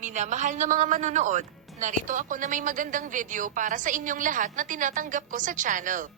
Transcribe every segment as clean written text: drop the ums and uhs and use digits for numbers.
Minamahal na mga manonood, narito ako na may magandang video para sa inyong lahat na tinatanggap ko sa channel.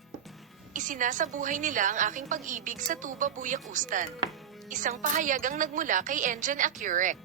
Isinasabuhay nila ang aking pag-ibig sa Tuba Buyak Ustan. Isang pahayag ang nagmula kay Engine Accurate.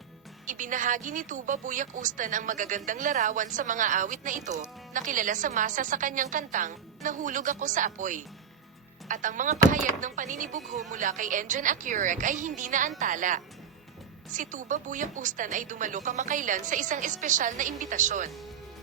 Ibinahagi ni Tuba Buyak Ustan ang magagandang larawan sa mga awit na ito, na kilala sa masa sa kanyang kantang, Nahulog Ako sa Apoy. At ang mga pahayag ng paninibugho mula kay Engine Accurate ay hindi na antala. Si Tuba Buyak Ustan ay dumalo kamakailan sa isang espesyal na imbitasyon.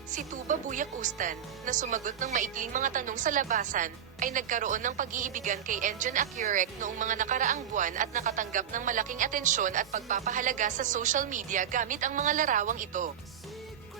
Si Tuba Buyak Ustan, na sumagot ng maikling mga tanong sa labasan, ay nagkaroon ng pag-iibigan kay Engine Accurate noong mga nakaraang buwan at nakatanggap ng malaking atensyon at pagpapahalaga sa social media gamit ang mga larawang ito.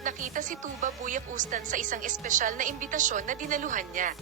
Nakita si Tuba Buyak Ustan sa isang espesyal na imbitasyon na dinaluhan niya.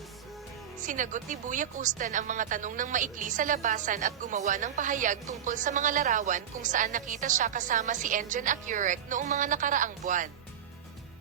Sinagot ni Buyak Ustan ang mga tanong ng maikli sa labasan at gumawa ng pahayag tungkol sa mga larawan kung saan nakita siya kasama si Engine Accurate noong mga nakaraang buwan.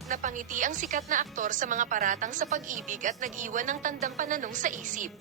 Napangiti ang sikat na aktor sa mga paratang sa pag-ibig at nag-iwan ng tandang pananong sa isip.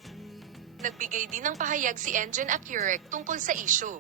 Nagbigay din ng pahayag si Engine Accurate tungkol sa issue.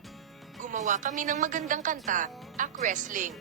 Gumawa kami ng magandang kanta, Ak Wrestling.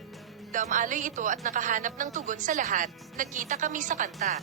Damaloy ito at nakahanap ng tugon sa lahat, nagkita kami sa kanta.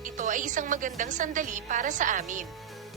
Ito ay isang magandang sandali para sa amin.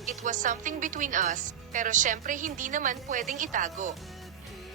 It was something between us, pero syempre hindi naman pwedeng itago.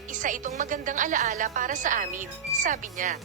Isa itong magandang alaala para sa amin, sabi niya.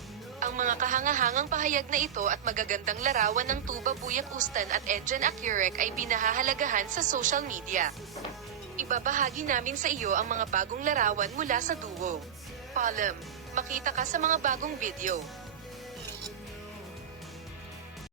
Ang mga kahangahangang pahayag na ito at magagandang larawan ng Tuba Buyak Ustan at Engine Accurate ay binahahalagahan sa social media. Ibabahagi namin sa iyo ang mga bagong larawan mula sa duo. Palem, makita ka sa mga bagong video.